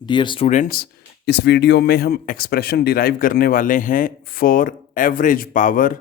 Dear students, इस video में हम एक्सप्रेशन डिराइव करने वाले हैं for average power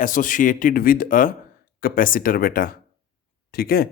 associated with a capacitor बेटा। ठीक है,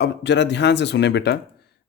अब जरा ध्यान से सुने बेटा।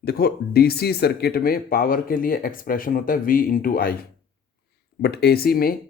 देखो, डीसी सर्किट में पावर के लिए एक्सप्रेशन होता है V into I, but AC में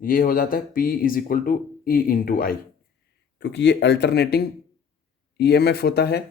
ये हो जाता है P is equal to E into I, क्योंकि ये अल्टरनेटिंग ईएमएफ होता है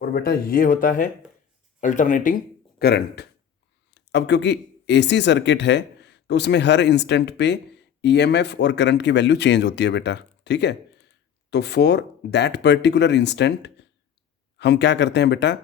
और बेटा ये होता है अल्टरनेटिंग करंट। अब क्योंकि एसी सर्किट है तो उसमें हर इंस्टेंट पे ईएमएफ और करंट की वैल्यू चेंज होती है बेटा। ठीक है, तो फॉर दैट पर्टिकुलर इंस्टेंट हम क्या करते हैं बेटा,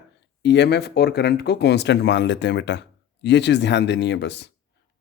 ईएमएफ और करंट को कांस्टेंट मान लेते हैं बेटा। ये चीज़ ध्यान देनी है बस।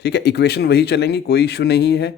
ठीक है, इक्वेशन वही चलेंगी, कोई इशू नहीं है,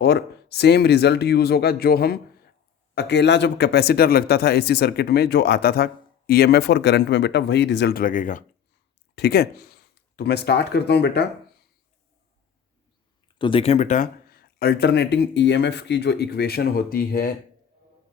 और सेम रिजल्ट यूज़ होगा जो हम अकेला जब कैपेसिटर लगता था एसी सर्किट में जो आता था ईएमएफ और करंट में बेटा, वही रिजल्ट लगेगा। ठीक है, तो मैं स्टार्ट करता हूं बेटा। तो देखें बेटा, अल्टरनेटिंग ईएमएफ की जो इक्वेशन होती है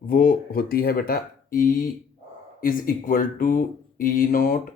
वो होती है बेटा E is equal to E naught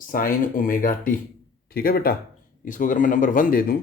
sine omega T. ठीक है बेटा, इसको अगर मैं नंबर 1 दे दूं,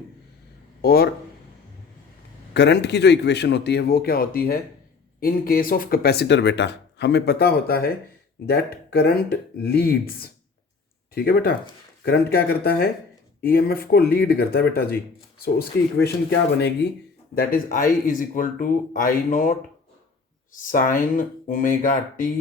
और करंट की जो इक्वेशन होती है वो क्या होती है, इन केस ऑफ कैपेसिटर बेटा हमें पता होता है दैट करंट लीड्स। ठीक है बेटा, करंट क्या करता है, ईएमएफ को लीड करता है बेटा जी। सो उसकी इक्वेशन क्या बनेगी, that is I is equal to I not sine omega T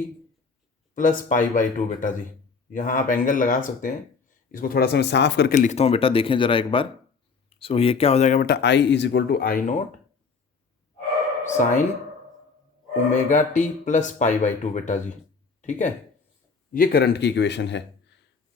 plus pi by two बेटा जी। यहाँ आप एंगल लगा सकते हैं, इसको थोड़ा सा मैं साफ करके लिखता हूँ बेटा, देखें जरा एक बार। सो ये क्या हो जाएगा बेटा, I is equal to I not sine omega T plus pi by two बेटा जी। ठीक है, ये करंट की इक्वेशन है।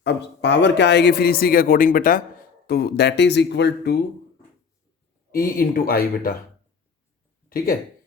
अब पावर क्या आएगी फिर इसी के अकॉर्डिंग बेटा, तो that is equal to E into I बेटा। ठीक है,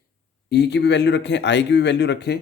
ई की भी वैल्यू रखें, आई की भी वैल्यू रखें,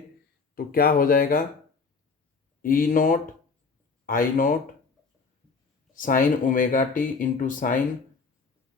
तो क्या हो जाएगा, E not I not sine omega T into sine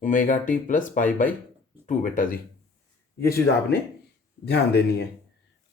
omega T plus pi by two बेटा जी। ये चीज़ आपने ध्यान देनी है।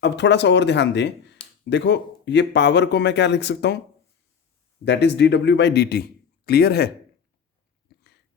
अब थोड़ा सा और ध्यान दें, देखो ये पावर को मैं क्या लिख सकता हूं, that is D W by D T. Clear है,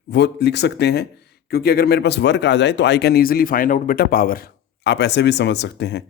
वो लिख सकते हैं, क्योंकि अगर मेरे पास वर्क आ जाए तो I can easily find out बेटा पावर। आप ऐसे भी समझ सकते हैं।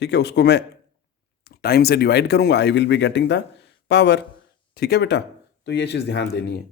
ठीक है, उसको मैं टाइम से डिवाइड करूंगा, I will be getting the power. ठीक है बेटा, तो ये चीज़ ध्यान देनी है।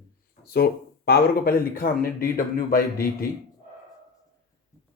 सो पावर को पहले लिखा हमने D W by D T,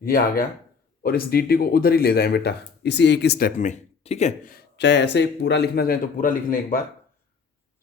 ये आ गया, और इस डी टी को उधर ही ले जाएं बेटा, इसी एक ही स्टेप में। ठीक है, चाहे ऐसे पूरा लिखना चाहें तो पूरा लिख लें एक बार।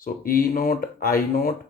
So E note I nought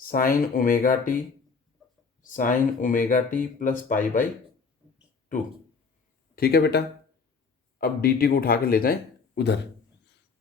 sine omega T sine omega T plus pi by two. ठीक है बेटा, अब डी टी को उठा के ले जाएं उधर,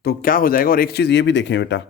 तो क्या हो जाएगा। और एक चीज़ ये भी देखें बेटा,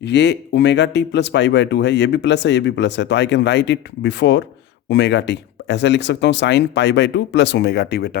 ये omega T plus pi by to है, ये भी प्लस है ये भी प्लस है, तो I can write it before omega T. ऐसे लिख सकता हूँ sine pi by two plus omega T बेटा।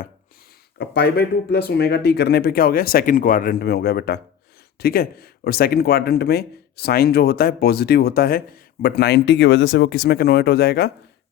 अब पाई by two plus omega T करने पे क्या हो गया, सेकंड क्वाड्रेंट में हो गया बेटा। ठीक है, और सेकंड क्वाड्रेंट में साइन जो होता है पॉजिटिव होता है, बट 90 की वजह से वो किस में कन्वर्ट हो जाएगा,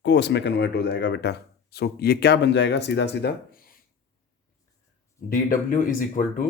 कोस में कन्वर्ट हो जाएगा बेटा। सो ये क्या बन जाएगा, सीधा सीधा D W is equal to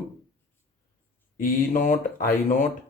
E not I not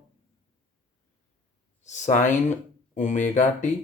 sine omega T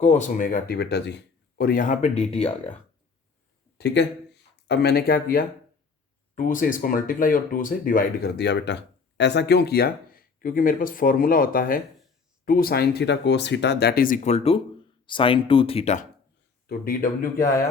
cos omega T बेटा जी, और यहाँ पे डी टी आ गया। ठीक है, अब मैंने क्या किया, 2 से इसको मल्टीप्लाई और 2 से डिवाइड कर दिया बेटा। ऐसा क्यों किया, क्योंकि मेरे पास फॉर्मूला होता है 2 sine theta cos theta that is equal to sine 2 theta. तो डी डब्ल्यू क्या आया,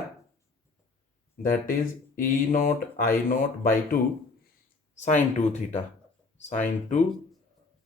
that is E not I not by two sine 2 theta sine 2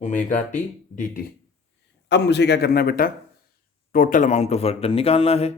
omega T D T. अब मुझे क्या करना है बेटा, total amount of work done निकालना है।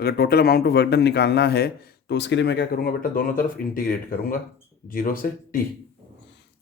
अगर total amount of work done निकालना है तो उसके लिए मैं क्या करूंगा बेटा, दोनों तरफ इंटीग्रेट करूंगा 0 से t।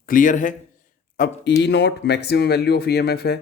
क्लियर है, अब E nought maximum value of EMF है,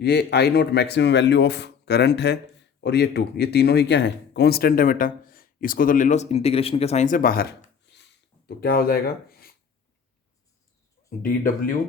ये I nought maximum value of current है, और ये 2, ये तीनों ही क्या है, कांस्टेंट है बेटा। इसको तो ले लो इंटीग्रेशन के साइन से बाहर, तो क्या हो जाएगा, D W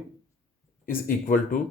is equal to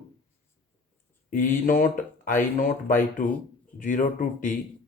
E note I naught by two 0 to T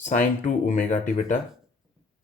sine 2 omega T बेटा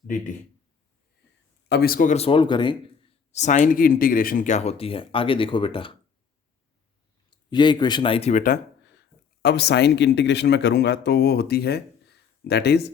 डी टी। अब इसको अगर सॉल्व करें, साइन की इंटीग्रेशन क्या होती है आगे देखो बेटा। ये इक्वेशन आई थी बेटा। अब साइन की इंटीग्रेशन में करूँगा तो वो होती है that is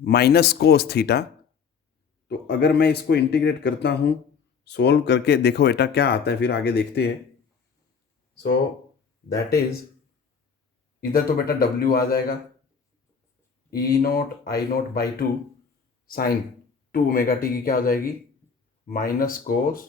minus cos theta. तो अगर मैं इसको इंटीग्रेट करता हूँ, सोल्व करके देखो बेटा क्या आता है, फिर आगे देखते हैं। सो दैट इज, इधर तो बेटा W आ जाएगा, E not I not by two sine 2 omega T की क्या हो जाएगी, माइनस कोस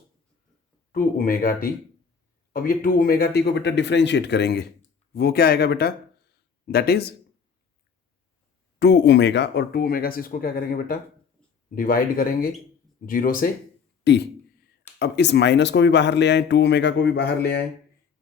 2 ओमेगा टी। अब ये 2 ओमेगा टी को बेटा डिफ्रेंशिएट करेंगे, वो क्या आएगा बेटा, दैट इज 2 ओमेगा, और 2 ओमेगा से इसको क्या करेंगे बेटा, डिवाइड करेंगे 0 से t। अब इस माइनस को भी बाहर ले आए, 2 ओमेगा को भी बाहर ले आए,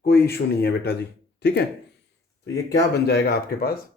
कोई इशू नहीं है बेटा जी, ठीक है। तो ये क्या बन जाएगा आपके पास,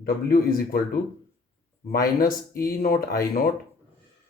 W is equal to minus E not I not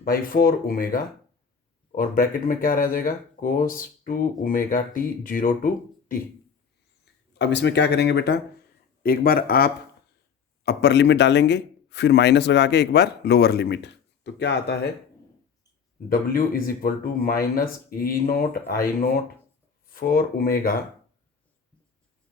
by 4 omega, और ब्रैकेट में क्या रह जाएगा, cos 2 omega T 0 to t। अब इसमें क्या करेंगे बेटा, एक बार आप अपर लिमिट डालेंगे, फिर माइनस लगा के एक बार लोअर लिमिट, तो क्या आता है, W is equal to minus E not I not 4 omega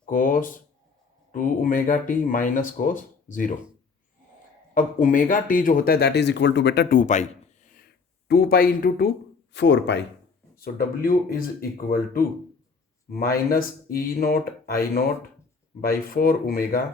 cos 2 omega T minus cos 0। अब ओमेगा टी जो होता है दैट इज इक्वल टू बेटा 2 pi, 2 pi into 2 4 pi. So W is equal to minus E not I not by 4 omega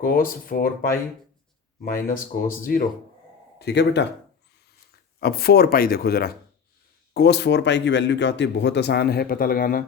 cos 4 pi minus cos 0। ठीक है बेटा। अब 4 पाई देखो जरा, कोस 4 पाई की वैल्यू क्या होती है, बहुत आसान है पता लगाना।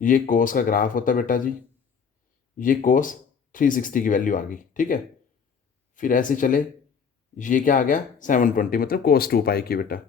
ये कोस का ग्राफ होता है बेटा जी, ये कोस 360 की वैल्यू आ गई, ठीक है। फिर ऐसे चले, ये क्या आ गया 720, मतलब कोस 2 पाई की बेटा,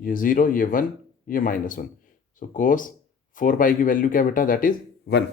ये 0 ये 1 ये -1। सो कोस 4 पाई की वैल्यू क्या बेटा, दैट इज 1,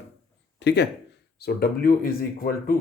ठीक है। So W is equal to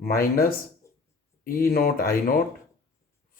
minus E not I not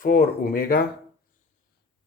4 omega,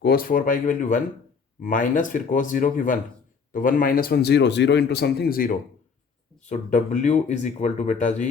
cos 4 pi की वैल्यू 1 माइनस फिर कोस 0 की 1, तो 1 - 1 0, 0 into something 0। So W is equal to बेटा जी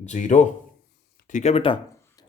0, ठीक है बेटा।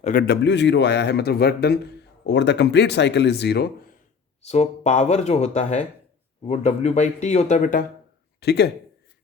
अगर W 0 आया है मतलब work done over the complete cycle is 0। So power जो होता है वो W/T होता है बेटा, ठीक है।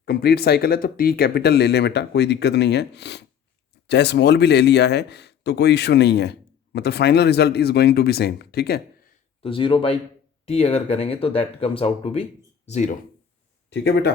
कंप्लीट साइकिल है तो T कैपिटल ले लें बेटा, कोई दिक्कत नहीं है, चाहे स्मॉल भी ले लिया है तो कोई इशू नहीं है, मतलब final result is going to be same, ठीक है। तो 0/T अगर करेंगे तो that comes out to be 0, ठीक है बेटा।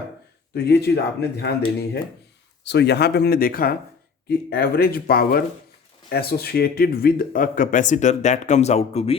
तो ये चीज़ आपने ध्यान देनी है। सो यहाँ पे हमने देखा कि average power associated with a capacitor that comes out to be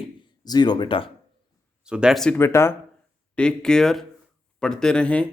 0 बेटा। सो दैट्स इट बेटा, टेक केयर, पढ़ते रहें।